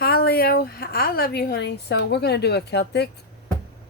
Hi Leo, I love you honey. So we're going to do a Celtic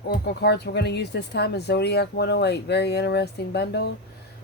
Oracle cards we're going to use this time is Zodiac 108. Very interesting bundle.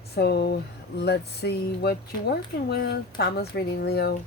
So let's see what you're working with. Timeless reading, Leo.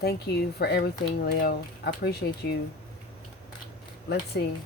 Thank you for everything, Leo. I appreciate you. Let's see.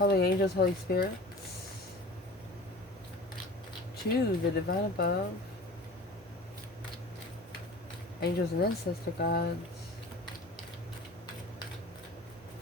Holy angels, Holy spirits. 2, the divine above. Angels and ancestor gods.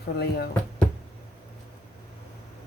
For Leo.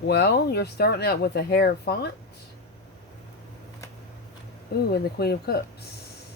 Well, you're starting out with a Hierophant. Ooh, and the Queen of Cups.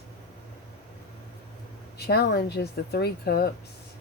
Challenge is the 3 Cups.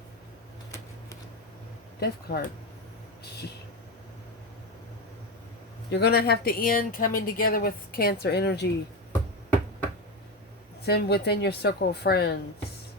Death card. You're going to have to end coming together with Cancer energy. It's within your circle of friends.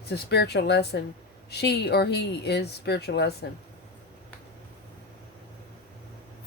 It's a spiritual lesson. She or he is spiritual lesson.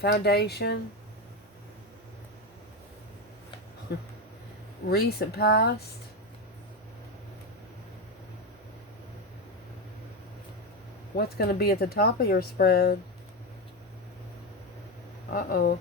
Foundation. Recent past. What's going to be at the top of your spread? Uh-oh.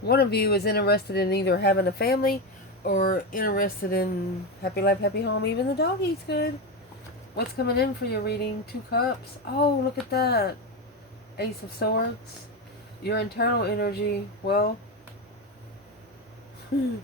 One of you is interested in either having a family or interested in happy life, happy home. Even the doggy's good. What's coming in for your reading? 2 cups. Oh, look at that. Ace of Swords. Your internal energy. Well, you've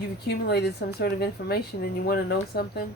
accumulated some sort of information and you want to know something.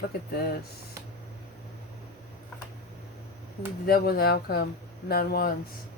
Look at this. The devil's outcome. 9 wands.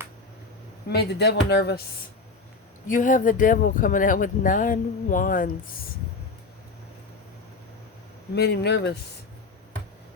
You made the devil nervous. You have the devil coming out with 9 wands. You made him nervous.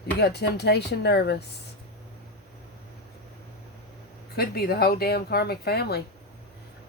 You got temptation nervous. Could be the whole damn karmic family.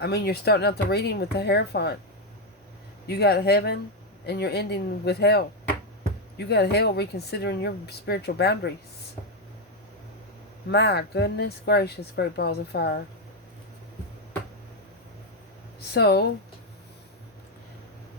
I mean, you're starting out the reading with the Hierophant. You got heaven and you're ending with hell. You got hell reconsidering your spiritual boundaries. My goodness gracious, great balls of fire. So,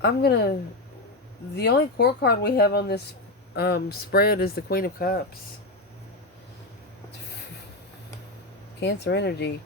I'm gonna... The only court card we have on this spread is the Queen of Cups. Cancer energy.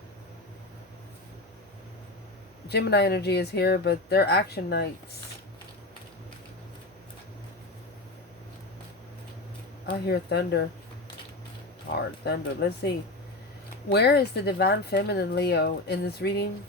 Gemini energy is here, but they're action knights. I hear thunder. Hard thunder. Let's see. Where is the divine feminine, Leo, in this reading?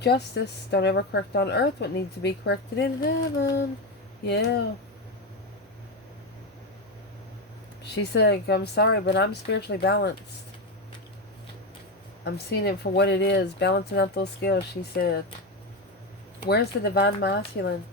Justice. Don't ever correct on earth what needs to be corrected in heaven. Yeah. She said, I'm sorry, but I'm spiritually balanced. I'm seeing it for what it is. Balancing out those scales, she said. Where's the divine masculine?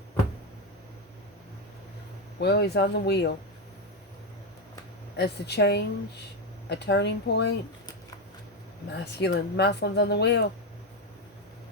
Well, he's on the wheel. As to change, a turning point. Masculine. Masculine's on the wheel.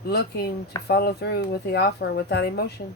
Looking to follow through with the offer without emotion.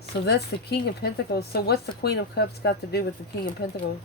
So that's the King of Pentacles. So what's the Queen of Cups got to do with the King of Pentacles?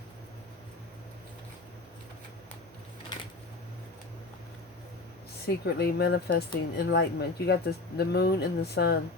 Secretly manifesting enlightenment. You got the moon and the sun.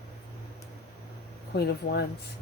Queen of Wands.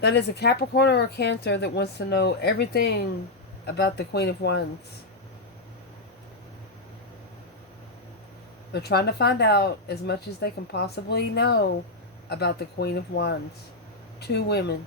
That is a Capricorn or a Cancer that wants to know everything about the Queen of Wands. They're trying to find out as much as they can possibly know about the Queen of Wands. 2 women.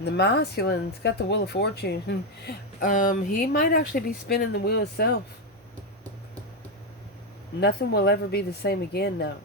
And the masculine's got the Wheel of Fortune. He might actually be spinning the wheel itself. Nothing will ever be the same again now.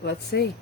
Let's see.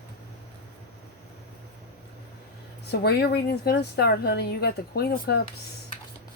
So where your reading's going to start, honey, you got the Queen of Cups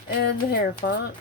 and the Hierophant.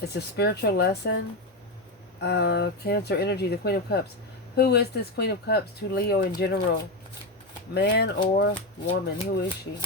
It's a spiritual lesson. Cancer energy, the Queen of Cups. Who is this Queen of Cups to Leo in general? Man or woman? Who is she?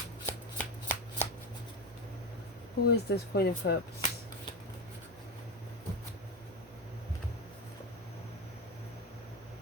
Who is this Queen of Cups?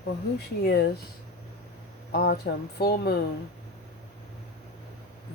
Well, who she is. Autumn. Full moon.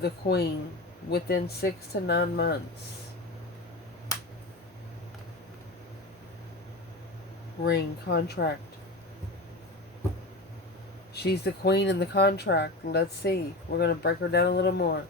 The Queen. Within 6 to 9 months. Ring. Contract. She's the Queen in the contract. Let's see. We're going to break her down a little more.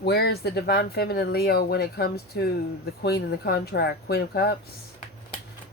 Where is the Divine Feminine Leo when it comes to the Queen in the contract? Queen of Cups.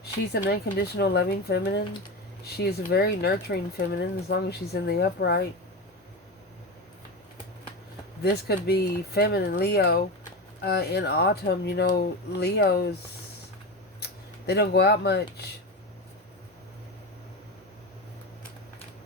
She's an unconditional loving feminine. She is a very nurturing feminine as long as she's in the upright. This could be feminine Leo in autumn. You know, Leos, they don't go out much.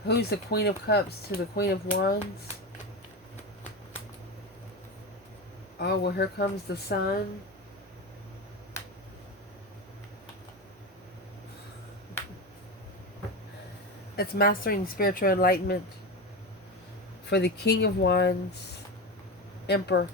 Who's the Queen of Cups to the Queen of Wands? Oh, well, here comes the Sun. It's mastering spiritual enlightenment for the King of Wands, Emperor.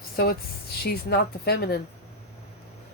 So she's not the feminine.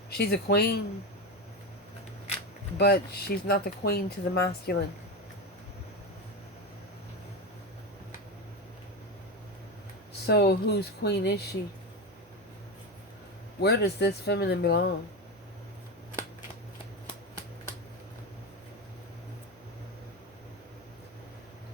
She's a queen, but she's not the queen to the masculine. So whose queen is she? Where does this feminine belong?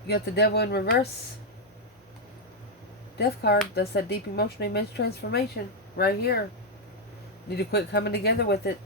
You got the Devil in reverse. Death card. That's that deep emotional image transformation right here. Need to quit coming together with it.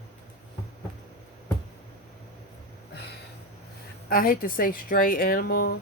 I hate to say stray animal,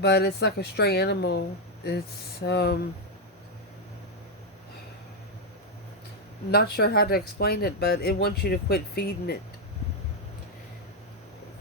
but it's like a stray animal. It's not sure how to explain it, but it wants you to quit feeding it.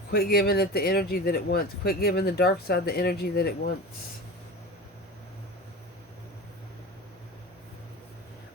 Quit giving it the energy that it wants. Quit giving the dark side the energy that it wants.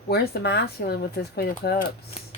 Where's the masculine with this Queen of Cups?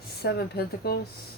7 Pentacles.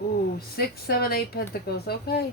Ooh, 6, 7, 8 Pentacles. Okay.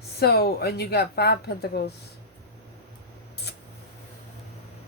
So, and you got 5 Pentacles.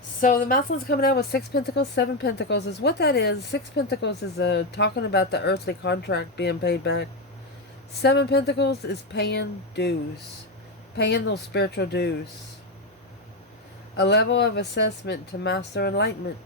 So the masculine's coming out with 6 Pentacles, 7 Pentacles is what that is. 6 Pentacles is talking about the earthly contract being paid back. 7 Pentacles is paying dues. Paying those spiritual dues. A level of assessment to master enlightenment.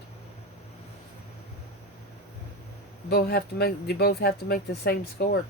You both have to make the same score.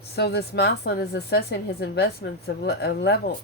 So this masculine is assessing his investments of a level,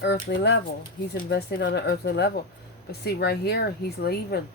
earthly level. He's investing on an earthly level. But see, right here, he's leaving.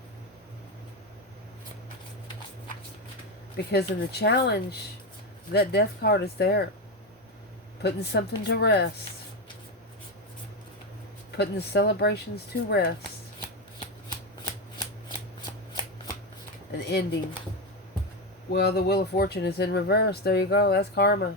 Because in the challenge, that death card is there. Putting something to rest. Putting the celebrations to rest. An ending. Well, the Wheel of Fortune is in reverse. There you go. That's karma.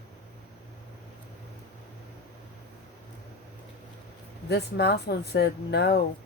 This masculine said no.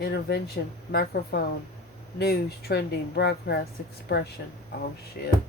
Intervention. Microphone. News. Trending. Broadcast. Expression. Oh, shit.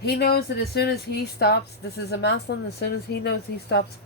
He knows that as soon as he stops, this is a masculine, as soon as he knows he stops,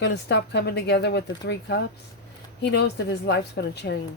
going to stop coming together with the 3 cups, he knows that his life's going to change.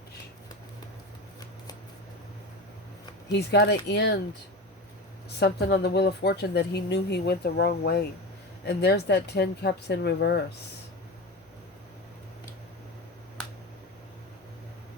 He's got to end something on the Wheel of Fortune that he knew he went the wrong way. And there's that 10 cups in reverse.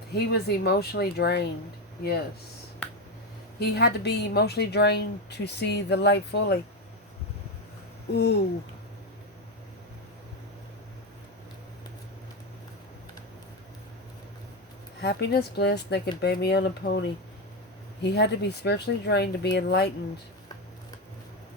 He was emotionally drained. Yes. He had to be emotionally drained to see the light fully. Ooh. Happiness, bliss, naked baby on a pony. He had to be spiritually drained to be enlightened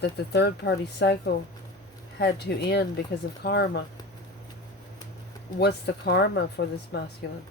that the third party cycle had to end because of karma. What's the karma for this masculine?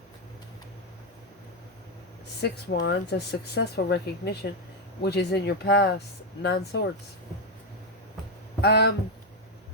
6 Wands, a successful recognition, which is in your past. 9 Swords.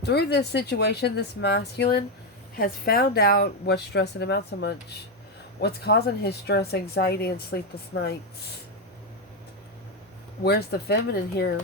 Through this situation, this masculine has found out what's stressing him out so much. What's causing his stress, anxiety, and sleepless nights. Where's the feminine here?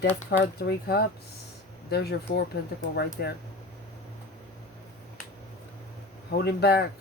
Death card, 3 cups. There's your 4 pentacle right there. Holding back.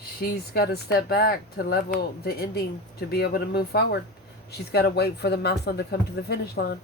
She's got to step back to level the ending to be able to move forward. She's got to wait for the masculine to come to the finish line.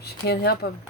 She can't help him.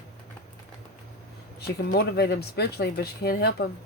She can motivate him spiritually, but she can't help him.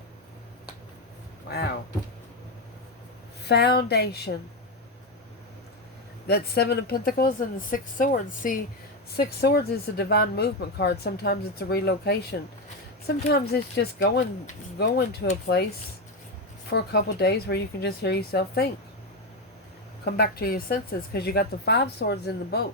Wow. Foundation. That 7 of Pentacles and the 6 Swords. See, 6 Swords is a divine movement card. Sometimes it's a relocation. Sometimes it's just going to a place for a couple days where you can just hear yourself think. Come back to your senses, because you got the 5 Swords in the boat.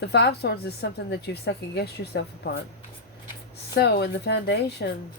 The 5 Swords is something that you've second-guessed yourself upon. So, in the foundation,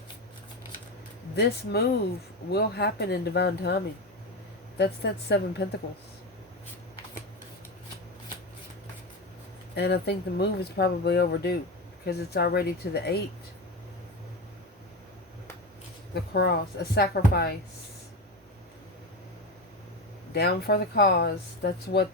this move will happen in divine timing. That's that 7 Pentacles. And I think the move is probably overdue, because it's already to the 8. The cross, a sacrifice. Down for the cause. That's what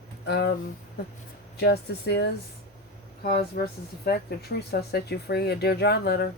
justice is. Cause versus effect. The truth shall set you free. A Dear John letter.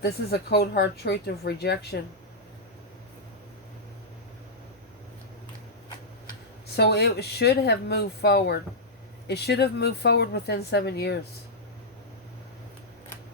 This is a cold hard truth of rejection. So it should have moved forward. It should have moved forward within 7 years.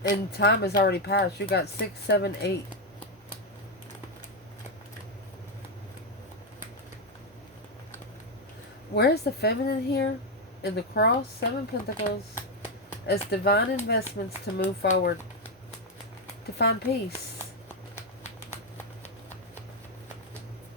And time has already passed. You got 6, 7, 8. Where's the feminine here? In the cross, 7 Pentacles. As divine investments to move forward. To find peace.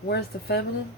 Where's the feminine?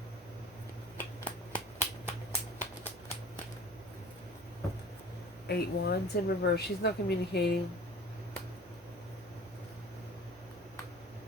Eight Wands in reverse. She's not communicating.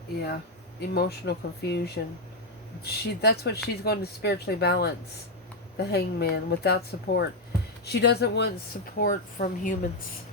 Yeah. Emotional confusion. That's what she's going to spiritually balance. The Hangman. Without support. She doesn't want support from humans.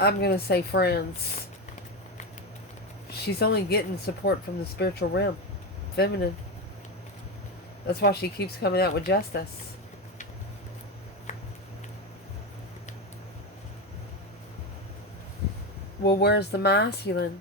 I'm going to say friends. She's only getting support from the spiritual realm. Feminine. That's why she keeps coming out with justice. Well, where's the masculine?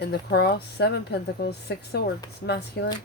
In the cross, 7 Pentacles, 6 Swords. Masculine.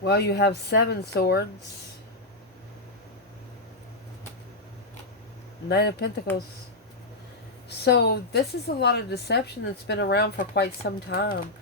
Well, you have 7 Swords. Knight of Pentacles. So, this is a lot of deception that's been around for quite some time.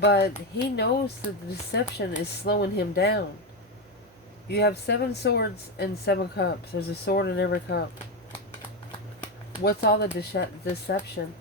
But he knows that the deception is slowing him down. You have 7 Swords and 7 Cups. There's a sword in every cup. What's all the deception?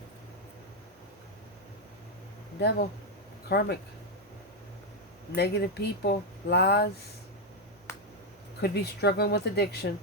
Devil. Karmic. Negative people. Lies. Could be struggling with addiction.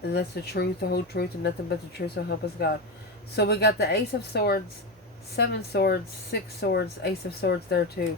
And that's the truth, the whole truth, and nothing but the truth, so help us God. So we got the Ace of Swords, 7 Swords, 6 Swords, Ace of Swords there too.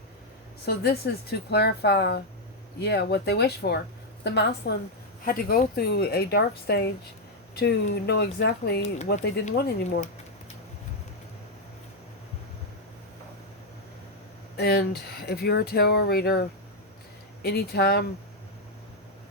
So this is to clarify, yeah, what they wish for. The masculine had to go through a dark stage to know exactly what they didn't want anymore. And if you're a tarot reader, anytime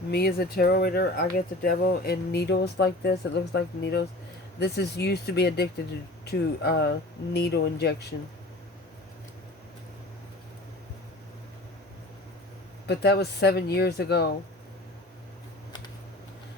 me as a tarot reader, I get the devil in needles like this. It looks like needles. This is used to be addicted to needle injection. But that was 7 years ago.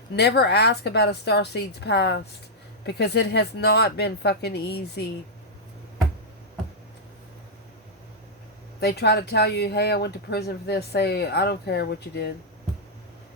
Never ask about a starseed's past, because it has not been fucking easy. They try to tell you, hey, I went to prison for this. Say, I don't care what you did.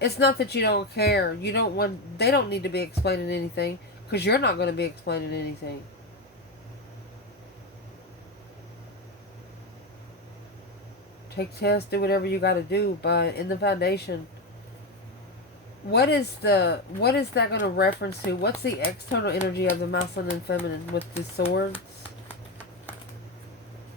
It's not that you don't care. You don't want. They don't need to be explaining anything, because you're not going to be explaining anything. Take tests, do whatever you got to do, but in the foundation, what is that going to reference to? What's the external energy of the masculine and feminine with the swords?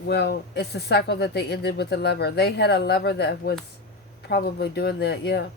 Well, it's the cycle that they ended with the lover. They had a lover that was probably doing that, yeah,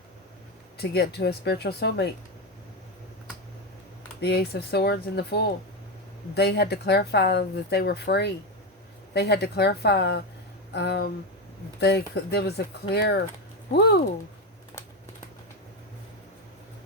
to get to a spiritual soulmate. The Ace of Swords and the Fool. They had to clarify that they were free. They had to clarify. There was a clear, woo.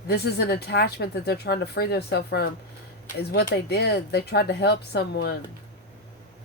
This is an attachment that they're trying to free themselves from. Is what they did. They tried to help someone,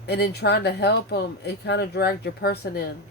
and in trying to help them, it kind of dragged your person in.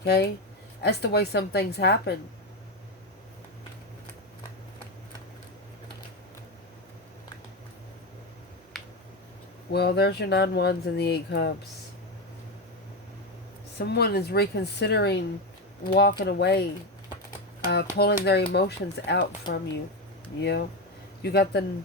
Okay, that's the way some things happen. Well, there's your 9 wands and the 8 cups. Someone is reconsidering walking away, pulling their emotions out from you. You got the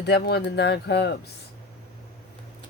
devil and the 9 cups.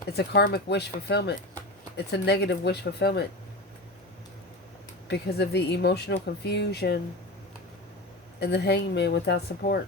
It's a karmic wish fulfillment. It's a negative wish fulfillment because of the emotional confusion and the hangman without support.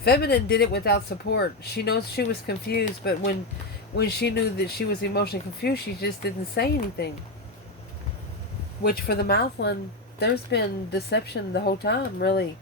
Feminine did it without support. She knows she was confused, but when she knew that she was emotionally confused, she just didn't say anything. Which for the masculine, there's been deception the whole time, really.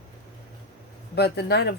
But the Knight of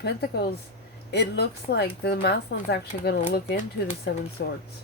Pentacles, it looks like the masculine's actually going to look into the 7 swords.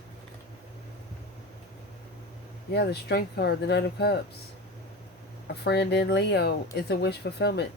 Yeah, the Strength card, the Knight of Cups. A friend in Leo is a wish fulfillment.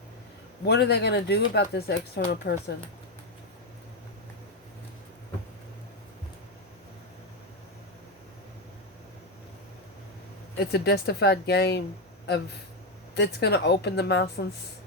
What are they going to do about this external person? It's a justified game of that's going to open the masculine's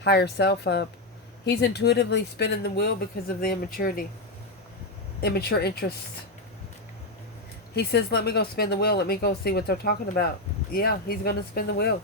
higher self up. He's intuitively spinning the wheel because of the immature interest. He says, let me go spin the wheel. Let me go see what they're talking about. Yeah, he's going to spin the wheel.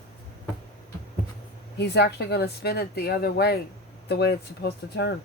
He's actually going to spin it the other way, the way it's supposed to turn.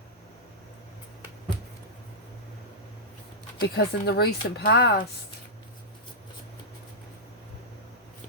Because in the recent past,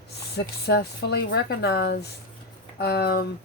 successfully recognized in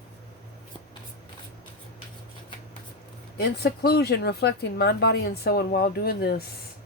seclusion, reflecting mind, body, and soul, and while doing this,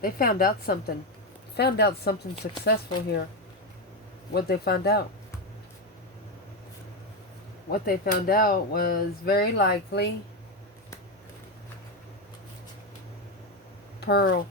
they found out something. Found out something successful here. What they found out? What they found out was very likely Pearl.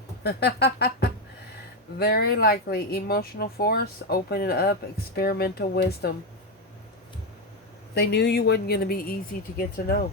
Very likely emotional force, opening up, experimental wisdom. They knew you wasn't going to be easy to get to know.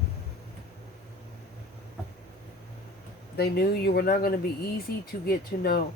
They knew you were not going to be easy to get to know.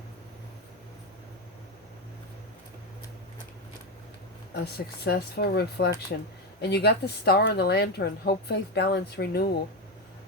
A successful reflection. And you got the star and the lantern. Hope, faith, balance, renewal.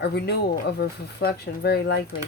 A renewal of a reflection, very likely.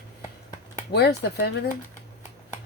Where's the feminine?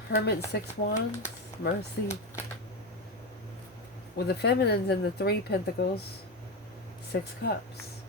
Hermit, 6 wands. Mercy. With the feminines and the 3 pentacles. 6 cups.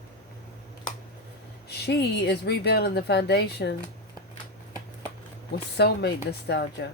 She is rebuilding the foundation with soulmate nostalgia.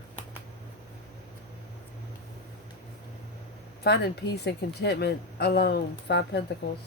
Finding peace and contentment alone. 5 pentacles.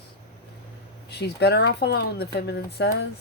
She's better off alone, the feminine says.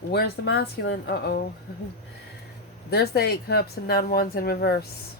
Where's the masculine? Uh-oh. There's the 8 cups and 9 wands in reverse.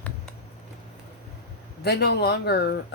They no longer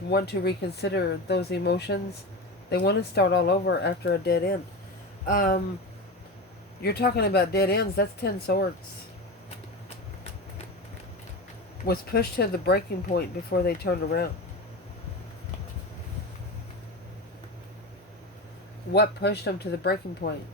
want to reconsider those emotions. They want to start all over after a dead end. You're talking about dead ends. That's 10 swords. Was pushed to the breaking point before they turned around. What pushed them to the breaking point?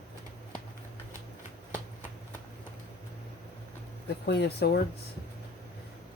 The Queen of Swords.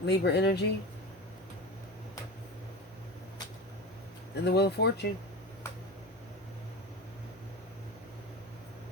Libra energy. And the Wheel of Fortune.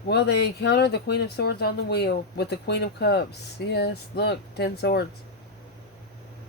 Well, they encountered the Queen of Swords on the wheel with the Queen of Cups. Yes, look, 10 swords.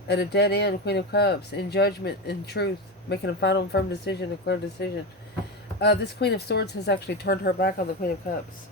At a dead end, Queen of Cups. In judgment, in truth. Making a final and firm decision, a clear decision. This Queen of Swords has actually turned her back on the Queen of Cups.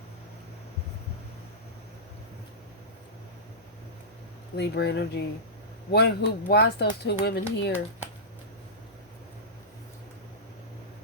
Libra energy. Why is those 2 women here?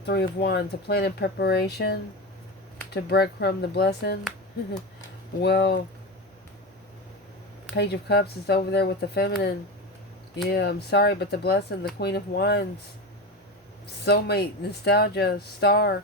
3 of Wands. A plan and preparation to breadcrumb the blessing. Well, Page of Cups is over there with the feminine. Yeah, I'm sorry, but the blessing, the Queen of Wands, soulmate, nostalgia, star.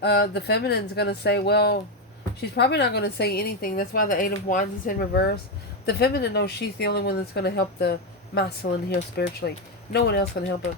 The feminine's going to say, well, she's probably not going to say anything. That's why the Eight of Wands is in reverse. The feminine knows she's the only one that's going to help the masculine here spiritually. No one else can help her.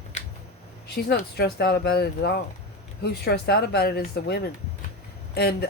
She's not stressed out about it at all. Who's stressed out about it is the women. And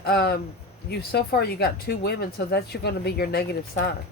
so far you got 2 women, so that's going to be your negative side.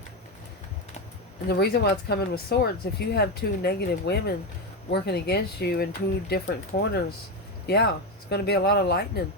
And the reason why it's coming with swords, if you have 2 negative women working against you in 2 different corners, yeah, it's going to be a lot of lightning.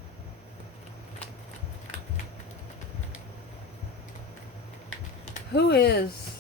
Who is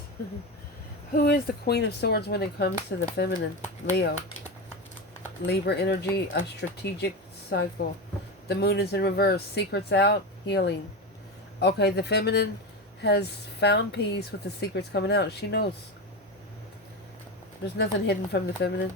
the Queen of Swords when it comes to the feminine? Leo. Libra energy, a strategic cycle. The moon is in reverse. Secrets out, healing. Okay, the feminine has found peace with the secrets coming out. She knows. There's nothing hidden from the feminine.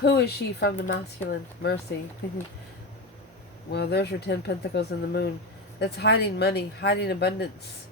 Who is she from the masculine? Mercy. Well, there's your 10 Pentacles in the moon. That's hiding money, hiding abundance.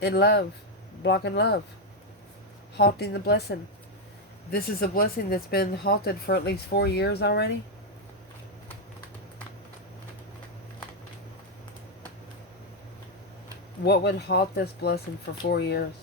In love. Blocking love. Halting the blessing. This is a blessing that's been halted for at least 4 years already. What would halt this blessing for 4 years?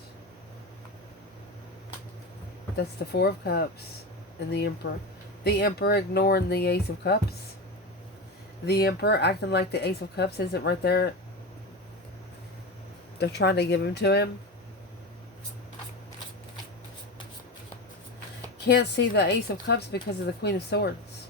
That's the 4 of Cups and the Emperor. The Emperor ignoring the Ace of Cups. The Emperor acting like the Ace of Cups isn't right there. They're trying to give him to him. Can't see the Ace of Cups because of the Queen of Swords.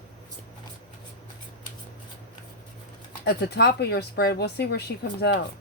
At the top of your spread, we'll see where she comes out.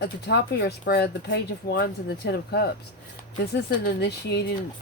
At the top of your spread, the Page of Wands and the 10 of Cups. This is an interesting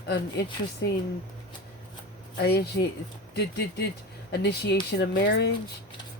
initiation of marriage.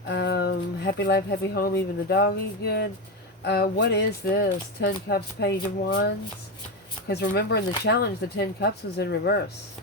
Happy life, happy home, even the dog eat good. What is this? 10 Cups, Page of Wands. Because remember in the challenge, the 10 Cups was in reverse.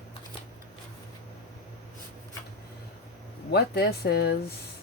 What this is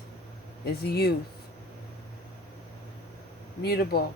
youth. Mutable.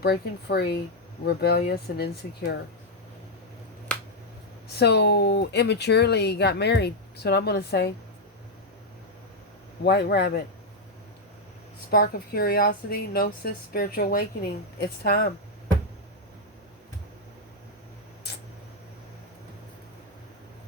Breaking free. Rebellious and insecure. So, immaturely got married. That's what I'm going to say. White Rabbit. Spark of curiosity. Gnosis. Spiritual awakening. It's time.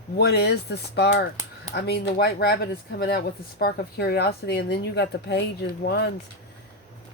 What is the spark? I mean, the White Rabbit is coming out with the spark of curiosity, and then you got the Page of Wands.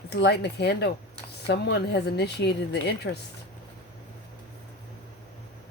It's lighting a candle. Someone has initiated the interest.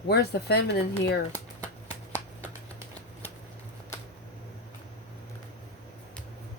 Where's the feminine here?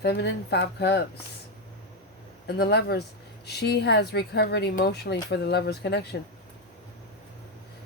Feminine, 5 Cups. And the Lovers. She has recovered emotionally for the Lovers connection.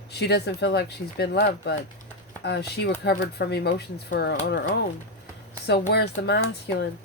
She doesn't feel like she's been loved, but she recovered from emotions on her own. So where's the masculine?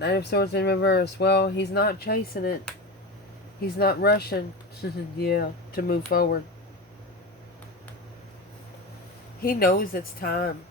Knight of Swords in reverse. Well, he's not chasing it. He's not rushing. Yeah, to move forward. He knows it's time.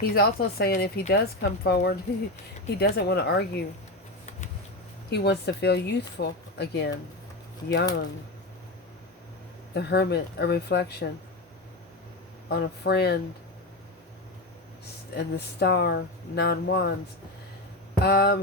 He's also saying if he does come forward, he doesn't want to argue. He wants to feel youthful again. Young. The Hermit, a reflection on a friend, and the Star, 9 Wands.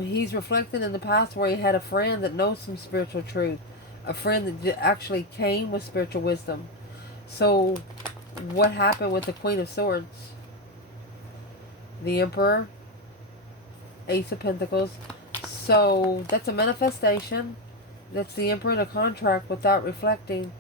He's reflecting in the past where he had a friend that knows some spiritual truth, a friend that actually came with spiritual wisdom. So, what happened with the Queen of Swords? The Emperor, Ace of Pentacles. So, that's a manifestation. That's the Emperor in a contract without reflecting.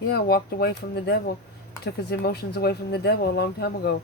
Yeah, walked away from the devil. Took his emotions away from the devil a long time ago.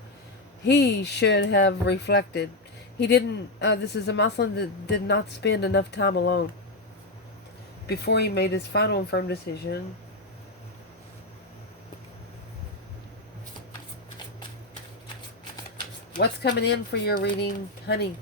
He should have reflected. He didn't. This is a Muslim that did not spend enough time alone before he made his final and firm decision. What's coming in for your reading, honey?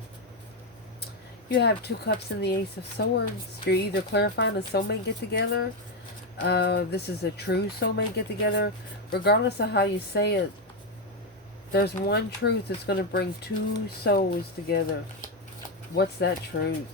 You have 2 Cups and the Ace of Swords. You're either clarifying a soulmate get-together. This is a true soulmate get-together. Regardless of how you say it, there's one truth that's going to bring 2 souls together. What's that truth?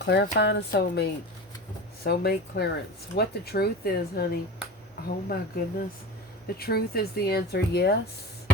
Clarifying a soulmate. Soulmate clearance. What the truth is, honey. Oh my goodness. The truth is the answer, yes.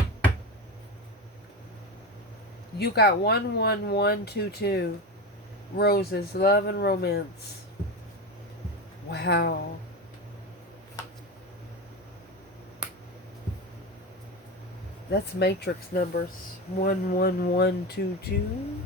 You got 11122. Roses, love and romance. Wow. That's matrix numbers. 11122.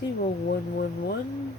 0111.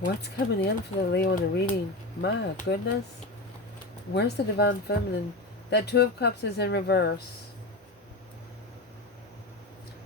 What's coming in for the Leo in the reading? My goodness. Where's the Divine Feminine? That Two of Cups is in reverse.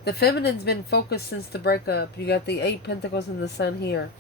The Feminine's been focused since the breakup. You got the 8 Pentacles and the Sun here.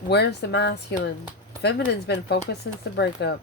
Where's the Masculine? Feminine's been focused since the breakup.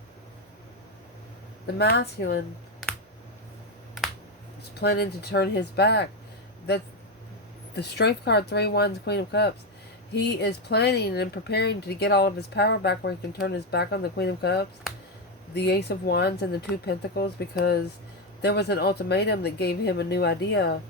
The Masculine is planning to turn his back. That's the Strength card, 3 Wands, Queen of Cups. He is planning and preparing to get all of his power back where he can turn his back on the Queen of Cups, the Ace of Wands, and the 2 Pentacles, because there was an ultimatum that gave him a new idea.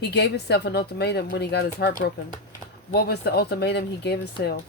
He gave himself an ultimatum when he got his heart broken. What was the ultimatum he gave himself?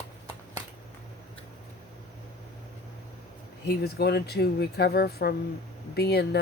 He was going to recover from being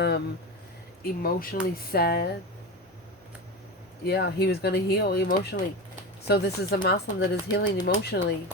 emotionally sad. Yeah, he was going to heal emotionally. So this is a Muslim that is healing emotionally.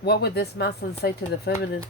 What would this Muslim say to the Feminine?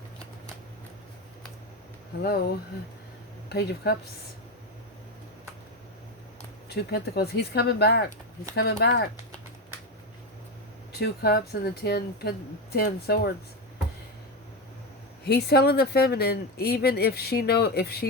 Hello? Page of Cups. 2 Pentacles. He's coming back. He's coming back. 2 Cups and the 10 Swords. He's telling the Feminine, even if she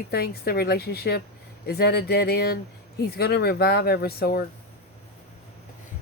thinks the relationship is at a dead end, he's going to revive every sword.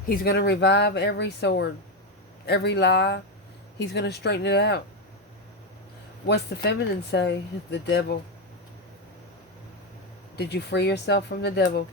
He's going to revive every sword. Every lie. He's going to straighten it out. What's the Feminine say? The Devil. Did you free yourself from the Devil?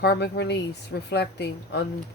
Karmic release, reflecting on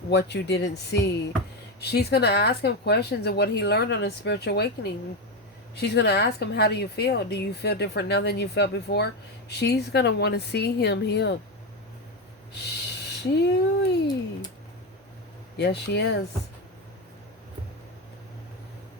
what you didn't see. She's going to ask him questions of what he learned on his spiritual awakening. She's going to ask him, how do you feel? Do you feel different now than you felt before? She's going to want to see him healed. Shoo-wee. Yes, she is.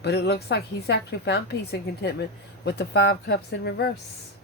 But it looks like he's actually found peace and contentment with the 5 Cups in reverse.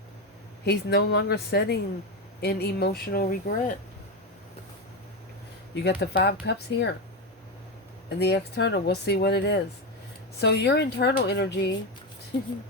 He's no longer sitting in emotional regret. You got the 5 Cups here. And the external, we'll see what it is. So your internal energy, you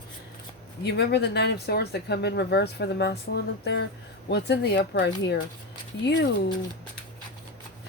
remember the 9 of Swords that come in reverse for the masculine up there? Well, it's in the upright here. You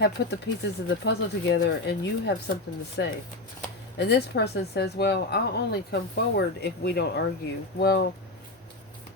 have put the pieces of the puzzle together and you have something to say. And this person says, well, I'll only come forward if we don't argue. Well,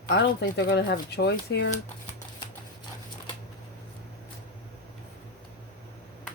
I don't think they're going to have a choice here.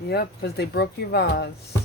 Yep, because they broke your vase.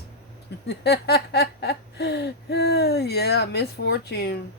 Yeah, misfortune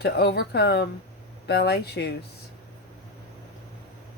to overcome. Ballet shoes.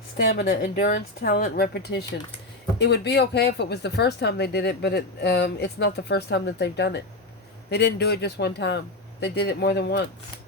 Stamina, endurance, talent, repetition. It would be okay if it was the first time they did it, but it's not the first time that they've done it. They didn't do it just one time. They did it more than once.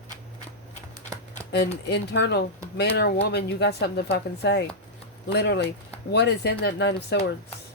And internal, man or woman, you got something to fucking say. Literally. What is in that 9 of Swords?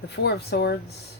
The 4 of Swords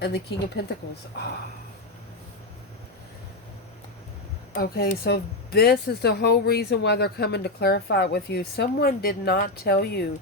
and the King of Pentacles. Oh. Okay, so this is the whole reason why they're coming to clarify it with you. Someone did not tell you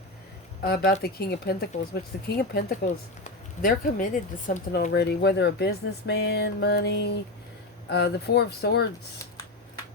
about the King of Pentacles, which the King of Pentacles, they're committed to something already, whether a businessman, money. The 4 of Swords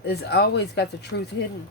is always got the truth hidden.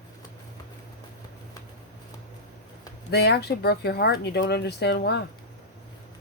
They actually broke your heart and you don't understand why.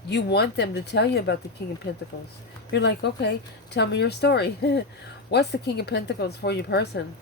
You want them to tell you about the King of Pentacles. You're like, okay, tell me your story. What's the King of Pentacles for your person?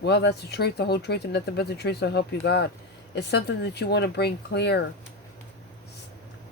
Well, that's the truth, the whole truth, and nothing but the truth, so help you God. It's something that you want to bring clear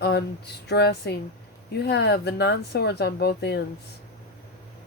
on stressing. You have the 9 swords on both ends.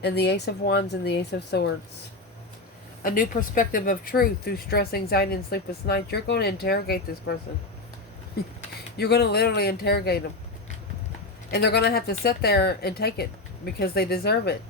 And the Ace of Wands and the Ace of Swords. A new perspective of truth through stress, anxiety, and sleepless nights. You're going to interrogate this person. You're going to literally interrogate them. And they're going to have to sit there and take it because they deserve it.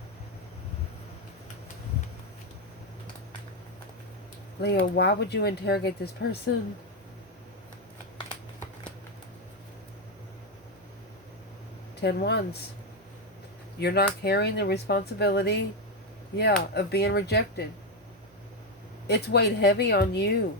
Leo, why would you interrogate this person? Ten Wands. You're not carrying the responsibility, yeah, of being rejected. It's weighed heavy on you.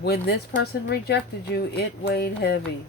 When this person rejected you, it weighed heavy.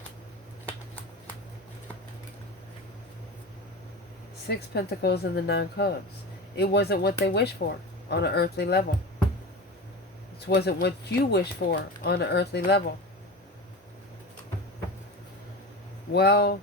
Six Pentacles and the Nine Cups. It wasn't what they wished for on an earthly level. It wasn't what you wished for on an earthly level. Well,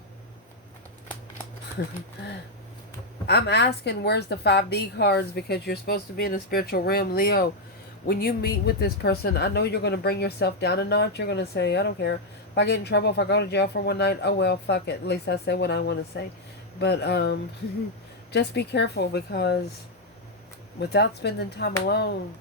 I'm asking where's the 5D cards, because you're supposed to be in the spiritual realm, Leo. When you meet with this person, I know you're going to bring yourself down a notch. You're going to say, I don't care. If I get in trouble, if I go to jail for one night, oh well, fuck it. At least I say what I want to say. But just be careful, because without spending time alone,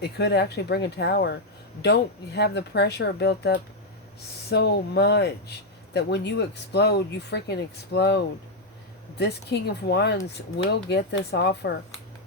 it could actually bring a tower. Don't have the pressure built up so much that when you explode, you freaking explode. This King of Wands will get this offer.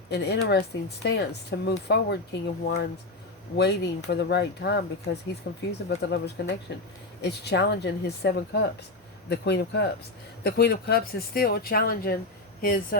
An interesting stance to move forward, King of Wands, waiting for the right time, because he's confused about the Lover's connection. It's challenging his Seven Cups, the Queen of Cups. The Queen of Cups is still challenging his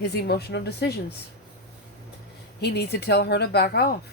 emotional decisions. He needs to tell her to back off.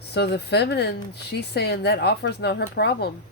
So the feminine, she's saying that offer's not her problem.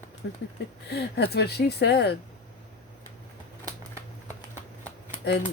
That's what she said. And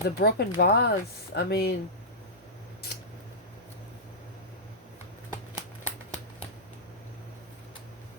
the broken vase, I mean,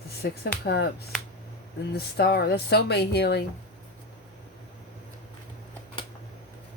the Six of Cups and the Star, that's soulmate healing.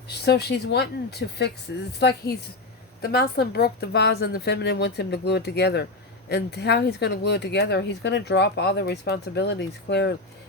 So she's wanting to fix it. It's like the masculine broke the vase and the feminine wants him to glue it together. And how he's going to glue it together, he's going to drop all the responsibilities.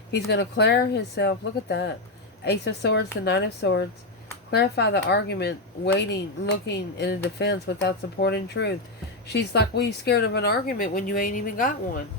He's going to clear himself. Look at that. Ace of Swords, the Nine of Swords. Clarify the argument, waiting, looking in a defense without supporting truth. She's like, well, you scared of an argument when you ain't even got one.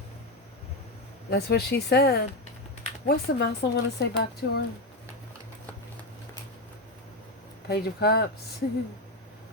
That's what she said. What's the masculine want to say back to her? Page of Cups.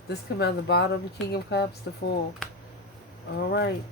This come out of the bottom. King of Cups, the Fool. Alright.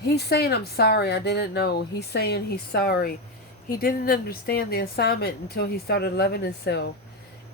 He's saying, I'm sorry, I didn't know. He's saying he's sorry. He didn't understand the assignment until he started loving himself.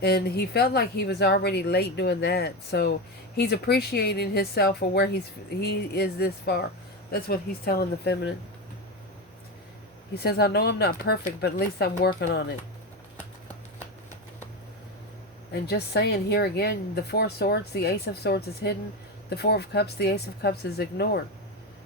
And he felt like he was already late doing that. So he's appreciating himself for where he is this far. That's what he's telling the feminine. He says, I know I'm not perfect, but at least I'm working on it. And just saying here again, the Four of Swords, the Ace of Swords is hidden. The Four of Cups, the Ace of Cups is ignored.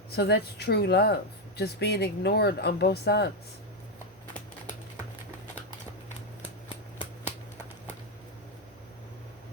So that's true love. Just being ignored on both sides.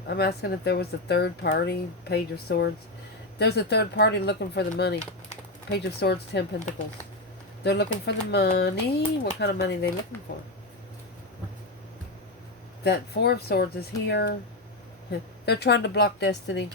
I'm asking if there was a third party. Page of Swords. There's a third party looking for the money. Page of Swords, 10 Pentacles. They're looking for the money. What kind of money are they looking for? That Four of Swords is here. They're trying to block destiny.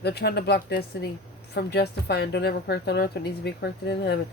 They're trying to block destiny from justifying. Don't ever correct on earth what needs to be corrected in heaven.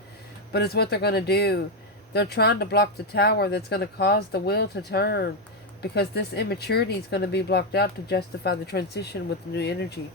But it's what they're going to do. They're trying to block the tower that's going to cause the wheel to turn. Because this immaturity is going to be blocked out to justify the transition with the new energy.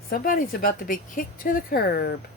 Somebody's about to be kicked to the curb.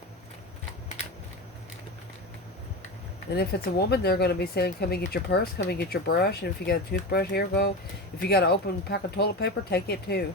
And if it's a woman, they're going to be saying, come and get your purse, come and get your brush. And if you got a toothbrush, here go. If you got an open pack of toilet paper, take it too.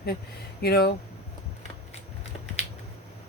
You know.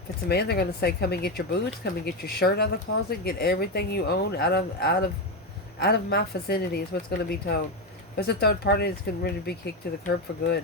If it's a man, they're going to say, come and get your boots, come and get your shirt out of the closet, get everything you own out of my vicinity is what's going to be told. There's a third party that's going to be kicked to the curb for good.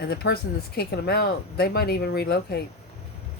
And the person that's kicking them out, they might even relocate.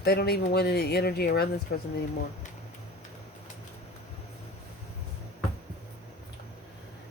They don't even want any energy around this person anymore.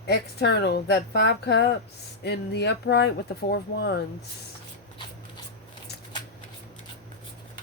External, that 5 Cups in the upright with the 4 of Wands.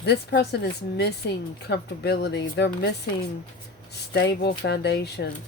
This person is missing comfortability. They're missing stable foundation.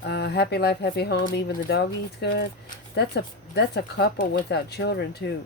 Happy life, happy home, even the dog eats good. That's a couple without children too.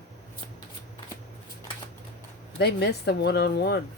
They miss the one-on-one.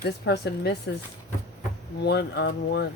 This person misses one-on-one.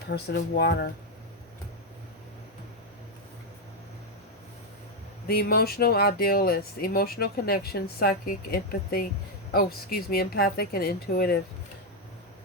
Person of water. The emotional idealist. Emotional connection, psychic, empathy. Oh, excuse me, empathic and intuitive.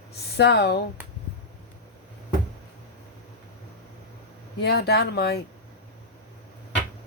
So, yeah, dynamite.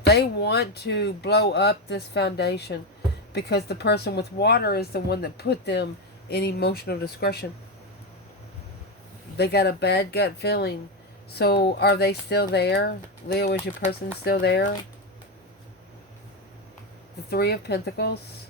They want to blow up this foundation because the person with water is the one that put them in emotional discretion. They got a bad gut feeling. So are they still there? Leo, is your person still there? The Three of Pentacles.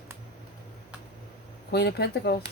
Queen of Pentacles.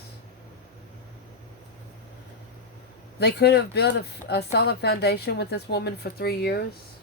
They could have built a solid foundation with this woman for 3 years.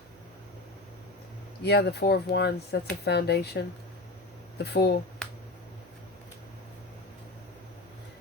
Yeah, the Four of Wands. That's a foundation. The Fool.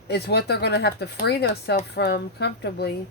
It's what they're going to have to free themselves from comfortably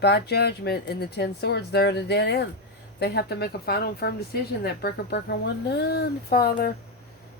by judgment in the Ten Swords. They're at a dead end. They have to make a final and firm decision. That breaker 1-9, Father.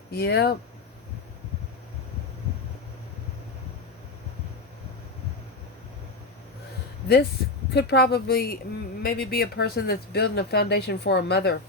Yep. This could probably maybe be a person that's building a foundation for a mother.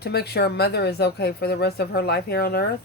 To make sure a mother is okay for the rest of her life here on Earth.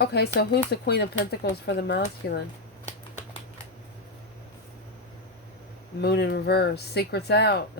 Okay, so who's the Queen of Pentacles for the masculine? Moon in reverse. Secret's out.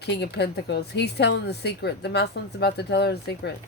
King of Pentacles. He's telling the secret. The masculine's about to tell her the secret.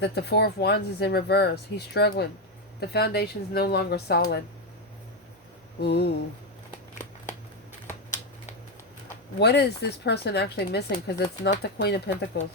That the Four of Wands is in reverse. He's struggling. The foundation's no longer solid. Ooh. What is this person actually missing? Because it's not the Queen of Pentacles.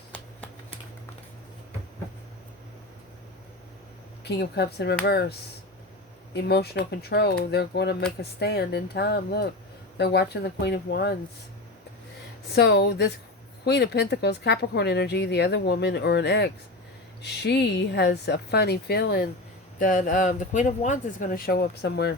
King of Cups in reverse. Emotional control. They're going to make a stand in time. Look. They're watching the Queen of Wands. So, this Queen of Pentacles, Capricorn energy, the other woman or an ex, she has a funny feeling that the Queen of Wands is going to show up somewhere.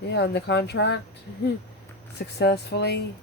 Yeah, in the contract. Successfully.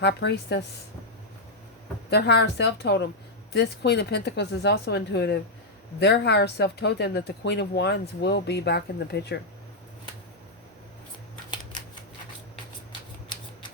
High Priestess. Their higher self told them. This Queen of Pentacles is also intuitive. Their higher self told them that the Queen of Wands will be back in the picture.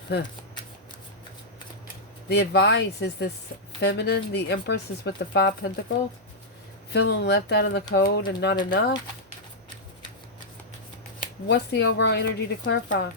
Huh. The advice is this feminine. The Empress is with the Five Pentacles. Feeling left out in the cold and not enough. What's the overall energy to clarify?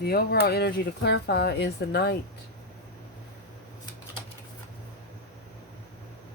The overall energy to clarify is the Knight.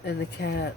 And the Cat.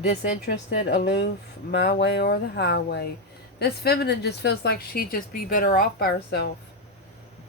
Disinterested, aloof, my way or the highway. This feminine just feels like she'd just be better off by herself.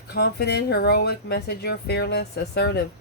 Confident, heroic, messenger, fearless, assertive.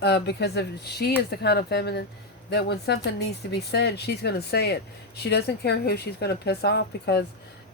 Because she is the kind of feminine that when something needs to be said, she's going to say it. She doesn't care who she's going to piss off because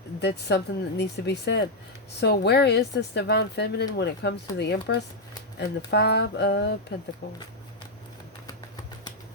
that's something that needs to be said. So where is this divine feminine when it comes to the Empress and the Five of Pentacles?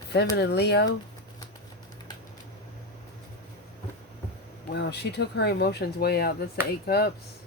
Feminine Leo. Well, she took her emotions way out. That's the 8 Cups.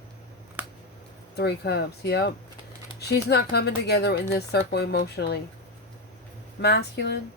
3 Cups, yep. She's not coming together in this circle emotionally. Masculine.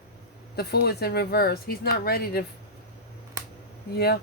The Fool is in reverse. He's not ready to... Yeah.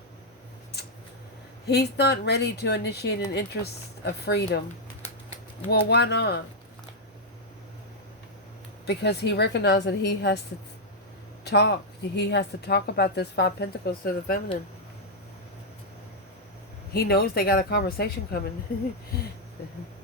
He's not ready to initiate an interest of freedom. Well, why not? Because he recognizes that he has to talk. He has to talk about this Five Pentacles to the feminine. He knows they got a conversation coming.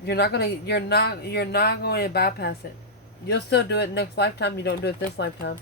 You're not going to bypass it. You'll still do it next lifetime. You don't do it this lifetime.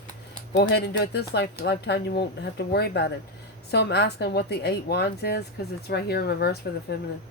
Go ahead and do it this lifetime. You won't have to worry about it. So I'm asking what the 8 Wands is, because it's right here in reverse for the feminine.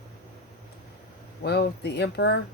Well, the Emperor,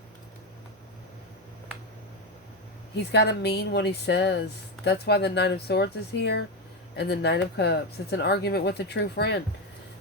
he's got to mean what he says. That's why the Knight of Swords is here and the Knight of Cups. It's an argument with a true friend.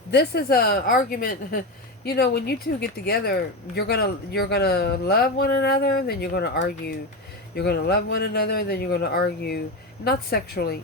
This is a argument. You know, when you two get together, you're gonna love one another, then you're gonna argue. You're gonna love one another, then you're gonna argue. Not sexually,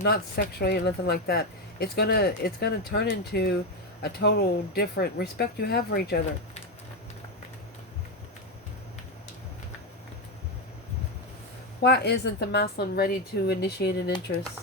not sexually or nothing like that. It's gonna turn into a total different respect you have for each other. Why isn't the masculine ready to initiate an interest?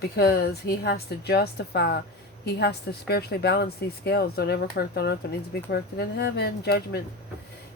Because he has to justify, he has to spiritually balance these scales. Don't ever correct on earth what needs to be corrected in heaven. Judgment.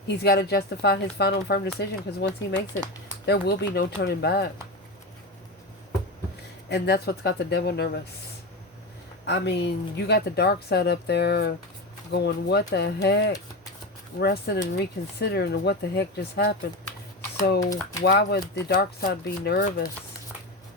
He's got to justify his final and firm decision, because once he makes it, there will be no turning back. And that's what's got the devil nervous. I mean, you got the dark side up there going, what the heck? Resting and reconsidering what the heck just happened. So why would the dark side be nervous?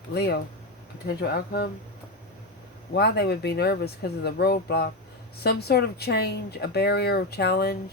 Leo, potential outcome? Why they would be nervous? Because of the roadblock. Some sort of change, a barrier or challenge.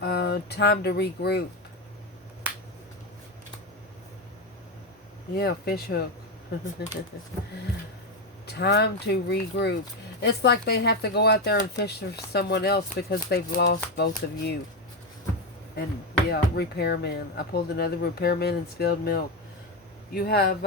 Time to regroup. Yeah, fish hook. Time to regroup. It's like they have to go out there and fish for someone else because they've lost both of you. And yeah, repairman. I pulled another repairman and spilled milk. You have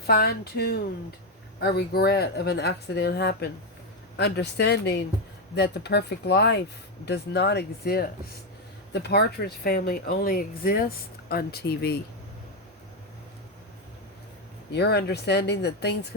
fine-tuned a regret of an accident happened, understanding that the perfect life does not exist. The Partridge Family only exists on TV. You're understanding that things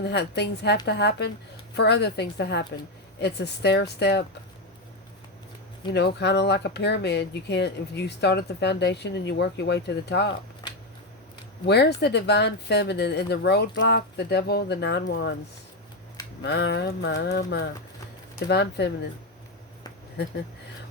have to happen for other things to happen. It's a stair step, you know, kind of like a pyramid. You can't, if you start at the foundation and you work your way to the top. Where's the divine feminine in the roadblock? The devil, the 9 wands. My. Divine feminine.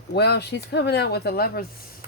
Well, she's coming out with the lovers.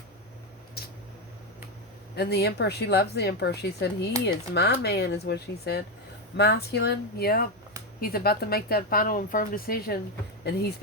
And the Emperor, she loves the Emperor. She said, he is my man, is what she said. Masculine, yep. He's about to make that final and firm decision. And he's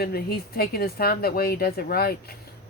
taking his time, that way he does it right.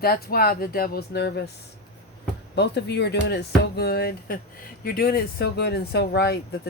That's why the devil's nervous. Both of you are doing it so good. You're doing it so good and so right that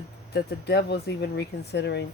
the devil's even reconsidering.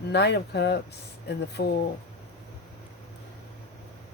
Knight of Cups and the Fool.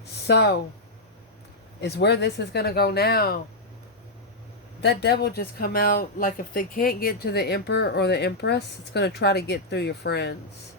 So, is where this is going to go now. That devil just come out, like if they can't get to the Emperor or the Empress, it's going to try to get through your friends.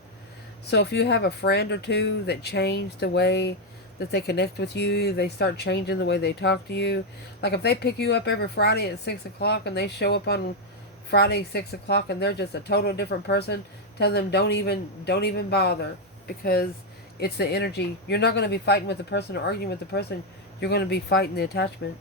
So if you have a friend or two that change the way that they connect with you, they start changing the way they talk to you. Like if they pick you up every Friday at 6 o'clock and they show up on Friday 6 o'clock and they're just a total different person, tell them don't even bother, because it's the energy. You're not going to be fighting with the person or arguing with the person. You're going to be fighting the attachment.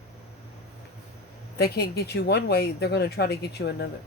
They can't get you one way, they're going to try to get you another.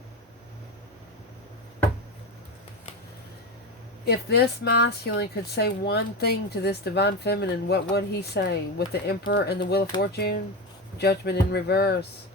If this masculine could say one thing to this divine feminine, what would he say? With the Emperor and the Wheel of Fortune, Judgment in reverse.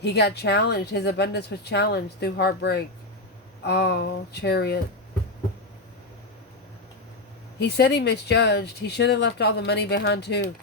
He got challenged. His abundance was challenged through heartbreak. Oh, Chariot. He said he misjudged. He should have left all the money behind too.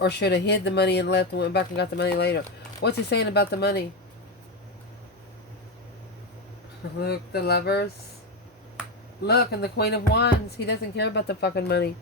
Or should have hid the money and left and went back and got the money later. What's he saying about the money? Look, the Lovers. Look, and the Queen of Wands. He doesn't care about the fucking money.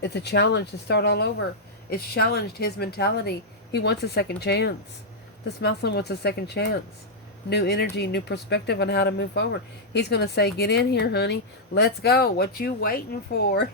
It's a challenge to start all over. It's challenged his mentality. He wants a second chance. This masculine wants a second chance. New energy, new perspective on how to move forward. He's going to say, get in here, honey. Let's go. What you waiting for?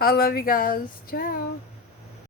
I love you guys. Ciao.